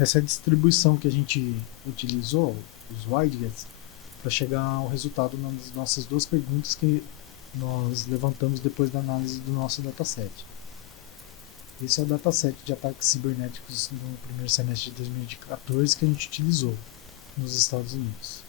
Essa é a distribuição que a gente utilizou, os widgets, para chegar ao resultado nas nossas duas perguntas que nós levantamos depois da análise do nosso dataset. Esse é o dataset de ataques cibernéticos no primeiro semestre de 2014 que a gente utilizou nos Estados Unidos.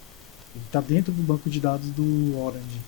Ele está dentro do banco de dados do Orange.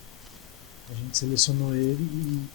A gente selecionou ele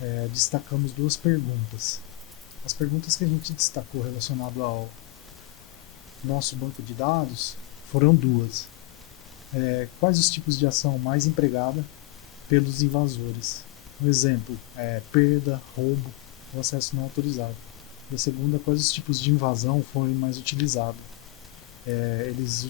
e destacamos duas perguntas. As perguntas que a gente destacou relacionado ao nosso banco de dados foram duas. Quais os tipos de ação mais empregada pelos invasores? Um exemplo, perda, roubo ou acesso não autorizado. E a segunda, quais os tipos de invasão foram mais utilizados? Eles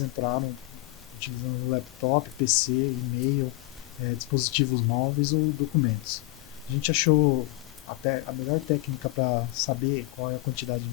entraram utilizando laptop, PC, e-mail, dispositivos móveis ou documentos. A gente achou até a melhor técnica para saber qual é a quantidade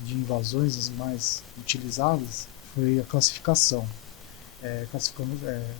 de invasões as mais utilizadas foi a classificação.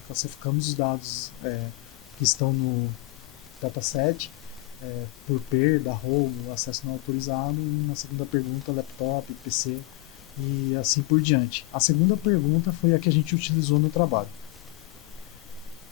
Classificamos os dados que estão no dataset por perda, roubo, acesso não autorizado, e na segunda pergunta, laptop, PC e assim por diante. A segunda pergunta foi a que a gente utilizou no trabalho.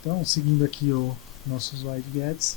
Então, seguindo aqui o nossos widgets,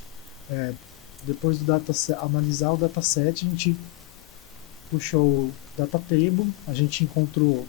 depois do analisar o dataset, a gente puxou o data table, a gente encontrou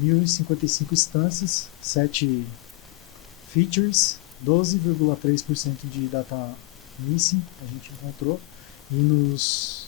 1055 instâncias, 7 features, 12,3% de data missing a gente encontrou, e nos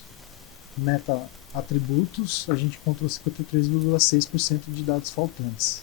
meta atributos a gente encontrou 53,6% de dados faltantes.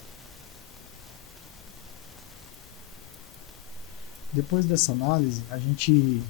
Depois dessa análise, a gente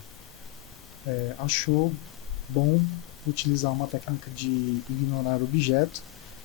achou bom utilizar uma técnica de ignorar objeto,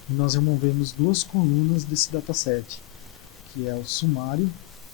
e nós removemos duas colunas desse dataset, que é o sumário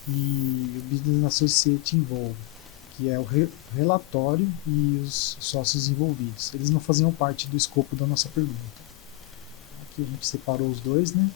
e o Business Associate Involved, que é o relatório e os sócios envolvidos. Eles não faziam parte do escopo da nossa pergunta. Aqui a gente separou os dois, né?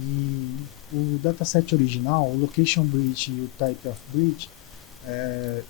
E o dataset original, o Location Breach e o Type of Breach,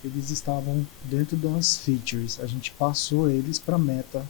eles estavam dentro das features. A gente passou eles para meta,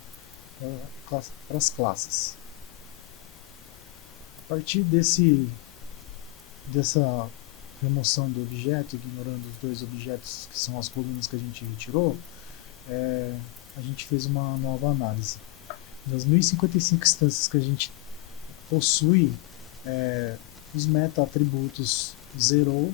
para as classes. A partir dessa remoção do objeto, ignorando os dois objetos que são as colunas que a gente retirou, a gente fez uma nova análise. Das 1055 instâncias que a gente possui, os meta-atributos zerou,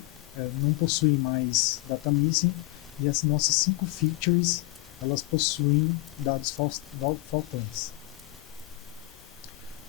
não possuem mais data missing, e as nossas 5 features elas possuem dados faltantes.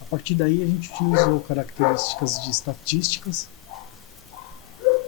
A partir daí a gente utilizou características de estatísticas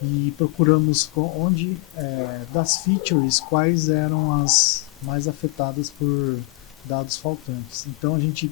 e procuramos onde das features quais eram as mais afetadas por dados faltantes. Então a gente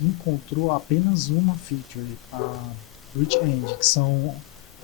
encontrou apenas uma feature, a Breach End, que são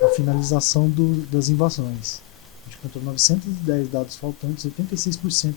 a finalização das invasões. A gente encontrou 910 dados faltantes, 86%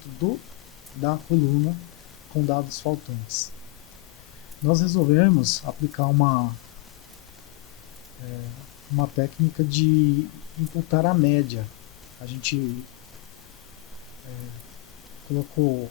da coluna com dados faltantes. Nós resolvemos aplicar uma técnica de imputar a média. A gente colocou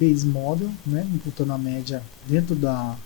base model, né, imputando a média dentro da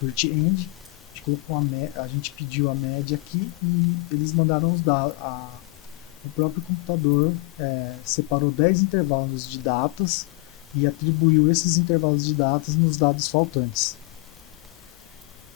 Breach End. A gente pediu a média aqui e eles mandaram os dados. O próprio computador separou 10 intervalos de datas e atribuiu esses intervalos de datas nos dados faltantes.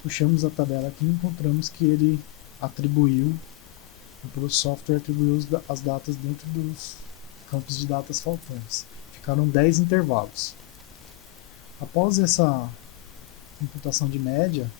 Puxamos a tabela aqui e encontramos que ele o software atribuiu as datas dentro dos campos de datas faltantes. Ficaram 10 intervalos. Após essa imputação de média,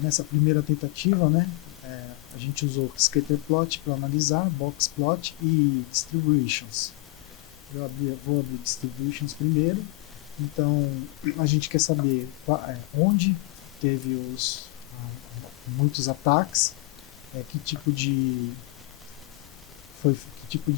nessa primeira tentativa, né, a gente usou scatterplot para analisar, boxplot e distributions. Vou abrir distributions primeiro. Então a gente quer saber onde teve muitos ataques, que tipo de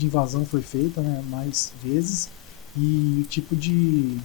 invasão foi feita, né, mais vezes, e o tipo de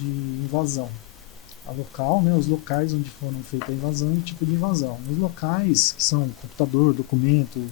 invasão, a local, né, os locais onde foram feita a invasão e o tipo de invasão. Nos locais, que são computador, documento,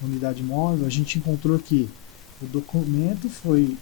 unidade móvel, a gente encontrou que o documento foi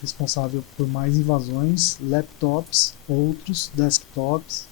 responsável por mais invasões, laptops, outros desktops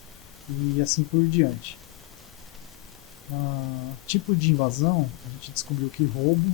e assim por diante. Tipo de invasão, a gente descobriu que roubo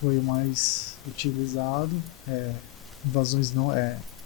foi o mais utilizado, invasões não,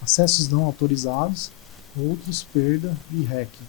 acessos não autorizados, outros perda e hacking.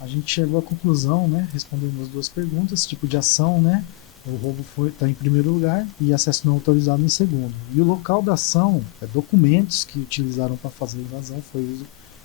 A gente chegou à conclusão, né, respondendo as duas perguntas, tipo de ação, né, o roubo está em primeiro lugar e acesso não autorizado em segundo. E o local da ação, documentos que utilizaram para fazer a invasão,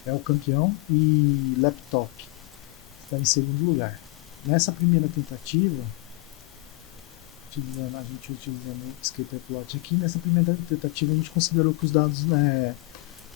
é o campeão e laptop, está em segundo lugar. Nessa primeira tentativa, a gente utilizando o Scatterplot aqui, nessa primeira tentativa a gente considerou que os dados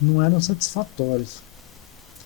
não eram satisfatórios.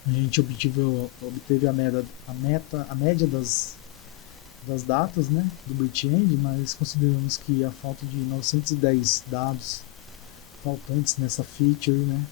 A gente obteve a média das datas, né, do BreachEnd, mas consideramos que a falta de 910 dados faltantes nessa feature, né,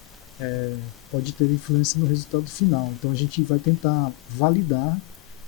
pode ter influência no resultado final. Então a gente vai tentar validar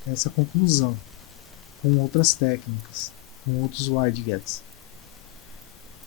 essa conclusão com outras técnicas, com outros widgets.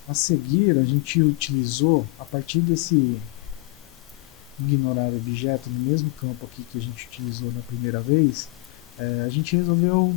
A seguir, a gente utilizou, a partir desse ignorar objeto no mesmo campo aqui que a gente utilizou na primeira vez, a gente resolveu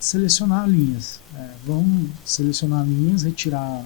selecionar linhas. Vamos selecionar linhas, retirar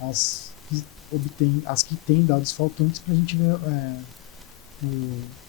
as que têm dados faltantes para a gente ver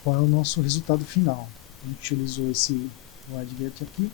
qual é o nosso resultado final. A gente utilizou esse widget aqui,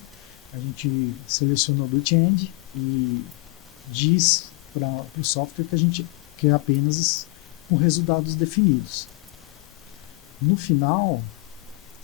a gente selecionou o BreachEnd e diz para o software que a gente quer apenas com resultados definidos. No final,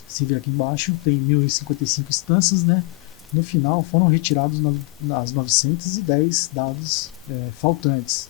se ver aqui embaixo, tem 1055 instâncias, né? No final foram retirados as 910 dados faltantes.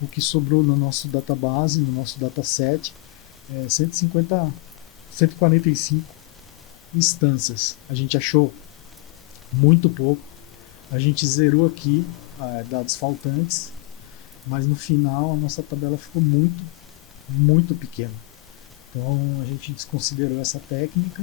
O que sobrou no nosso database, no nosso dataset, 145 instâncias. A gente achou muito pouco. A gente zerou aqui dados faltantes, mas no final a nossa tabela ficou muito, muito pequena. Então a gente desconsiderou essa técnica.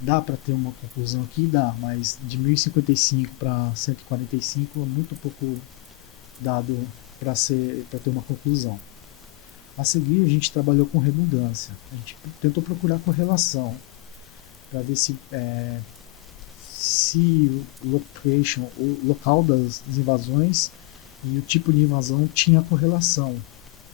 Dá para ter uma conclusão aqui? Dá, mas de 1055 para 145 é muito pouco dado para ter uma conclusão. A seguir a gente trabalhou com redundância. A gente tentou procurar correlação para ver se o local das invasões e o tipo de invasão tinha correlação.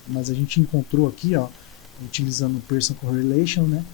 Mas a gente encontrou aqui, utilizando o Pearson Correlation, né,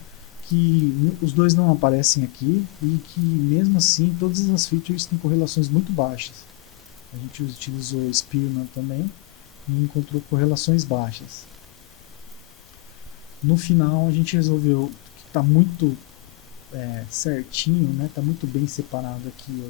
que os dois não aparecem aqui e que mesmo assim todas as features têm correlações muito baixas. A gente utilizou Spearman também e encontrou correlações baixas. No final a gente resolveu que está muito certinho, né, está muito bem separado aqui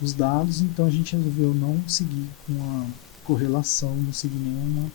os dados, então a gente resolveu não seguir com a correlação, não seguir nenhuma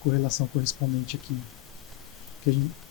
correlação correspondente aqui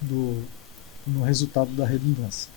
no resultado da redundância.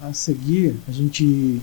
A seguir, a gente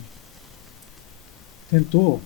tentou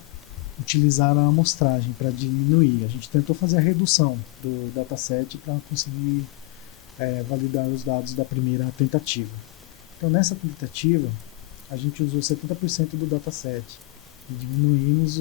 utilizar a amostragem para diminuir. A gente tentou fazer a redução do dataset para conseguir validar os dados da primeira tentativa. Então, nessa tentativa, a gente usou 70% do dataset e diminuímos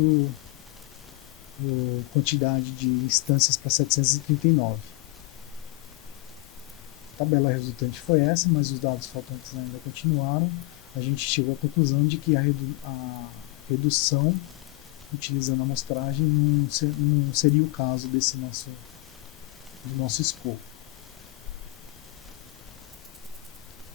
a quantidade de instâncias para 739. A tabela resultante foi essa, mas os dados faltantes ainda continuaram. A gente chegou à conclusão de que a redução utilizando a amostragem não seria o caso do nosso escopo.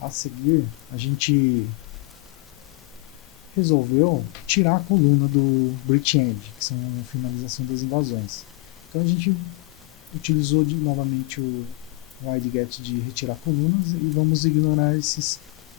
A seguir, a gente resolveu tirar a coluna do BreachEnd, que são a finalização das invasões. Então a gente utilizou novamente o widget de retirar colunas e vamos ignorar esses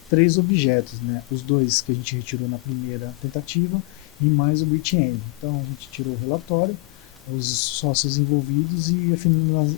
3 objetos, né? Os 2 que a gente retirou na primeira tentativa e mais o BreachEnd. Então a gente tirou o relatório, os sócios envolvidos e a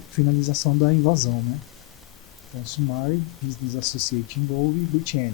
finalização da invasão, né? Então, Summary, Business Associate Involved e BreachEnd.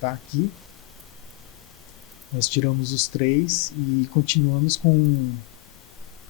Tá aqui. Nós tiramos os 3 e continuamos com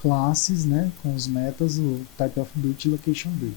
classes, né, com os metas, o Type of Breach e Location Breach.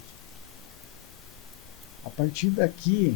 A partir daqui,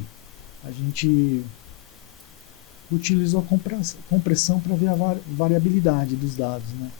a gente utilizou a compressão para ver a variabilidade dos dados, né?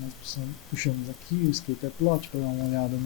Nós puxamos aqui o scatterplot para dar uma olhada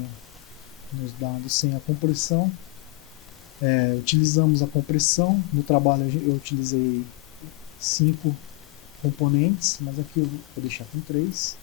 nos dados sem a compressão. Utilizamos a compressão. No trabalho eu utilizei 5 componentes, mas aqui eu vou deixar com 3.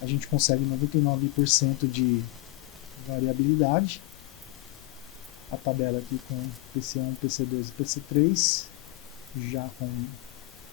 A gente consegue 99% de variabilidade. A tabela aqui com PC1, PC2 e PC3, já com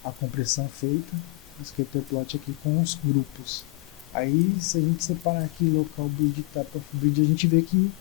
a compressão feita. O scatterplot aqui com os grupos. Aí, se a gente separar aqui local bridge e type of bridge, a gente vê que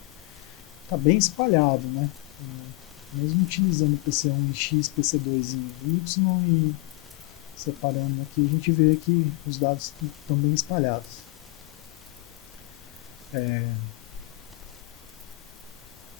está bem espalhado, né? Mesmo utilizando PC1 em X, PC2 em Y e separando aqui, a gente vê que os dados estão bem espalhados.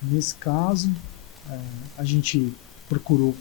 Nesse caso, a gente procurou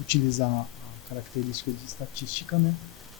utilizar a característica de estatística, né,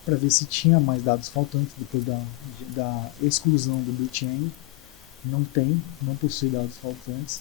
para ver se tinha mais dados faltantes depois da exclusão do BitEng. Não possui dados faltantes.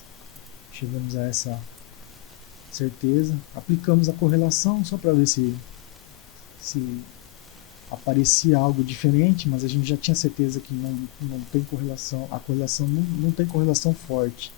Chegamos a essa certeza. Aplicamos a correlação só para ver se aparecia algo diferente, mas a gente já tinha certeza que não tem correlação. A correlação não tem correlação forte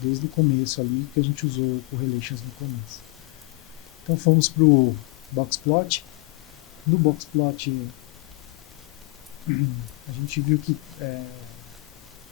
desde o começo ali, que a gente usou correlations no começo. Então fomos para o boxplot. No boxplot a gente viu que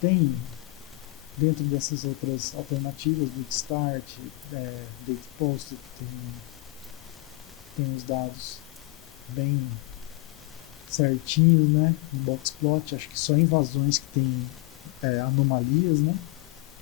tem, dentro dessas outras alternativas, date start, date post, tem os dados bem certinhos, né? No boxplot, acho que só invasões que tem anomalias, né?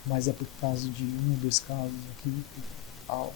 Mas é por causa de um ou dois casos aqui que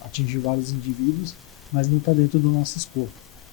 atingiu vários indivíduos, mas não está dentro do nosso escopo.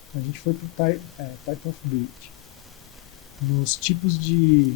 Então a gente foi para o type of bridge. Nos tipos de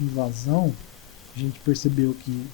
invasão, a gente percebeu que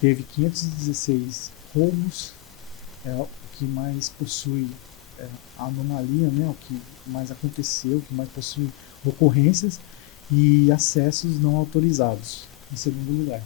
teve 516 roubos, o que mais possui a anomalia, né, o que mais aconteceu, o que mais possui ocorrências, e acessos não autorizados, em segundo lugar.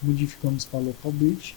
Modificamos para local bridge.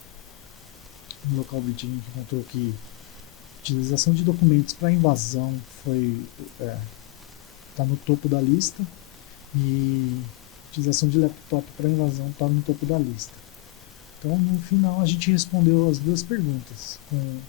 No local bridge a gente encontrou que a utilização de documentos para invasão está no topo da lista, e a utilização de laptop para invasão está no topo da lista. Então, no final, a gente respondeu as duas perguntas com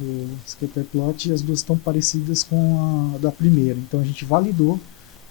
o scatterplot, e as duas estão parecidas com a da primeira. Então, a gente validou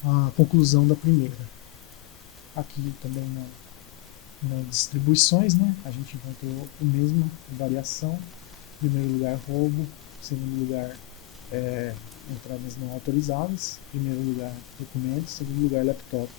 a conclusão da primeira. Aqui também nas distribuições, né, a gente encontrou a mesma variação. Em primeiro lugar, roubo. Em segundo lugar, entradas não autorizadas. Em primeiro lugar, documentos. Em segundo lugar, laptop.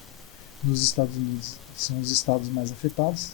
Nos Estados Unidos são os estados mais afetados.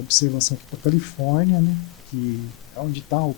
Observação aqui para a Califórnia, né, que é onde está o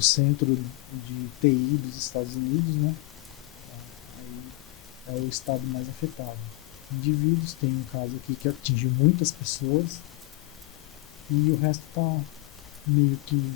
centro de TI dos Estados Unidos, né, aí é o estado mais afetado. Indivíduos, tem um caso aqui que atingiu muitas pessoas, e o resto está meio que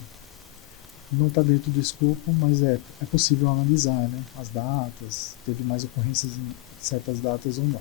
não está dentro do escopo, mas é possível analisar, né, as datas, teve mais ocorrências em certas datas ou não.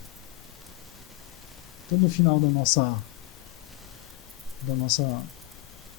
Então, no final da nossa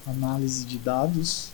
análise de dados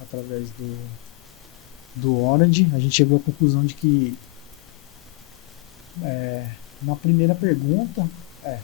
através do Orange, a gente chegou à conclusão de que na primeira pergunta,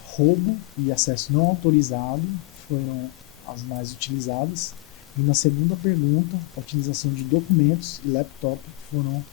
roubo e acesso não autorizado foram as mais utilizadas, e na segunda pergunta, a utilização de documentos e laptop foram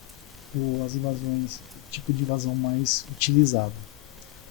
as invasões, o tipo de invasão mais utilizado.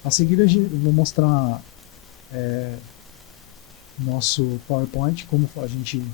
A seguir eu vou mostrar nosso PowerPoint, como a gente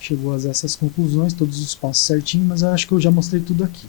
chegou a essas conclusões, todos os passos certinhos, mas eu acho que eu já mostrei tudo aqui.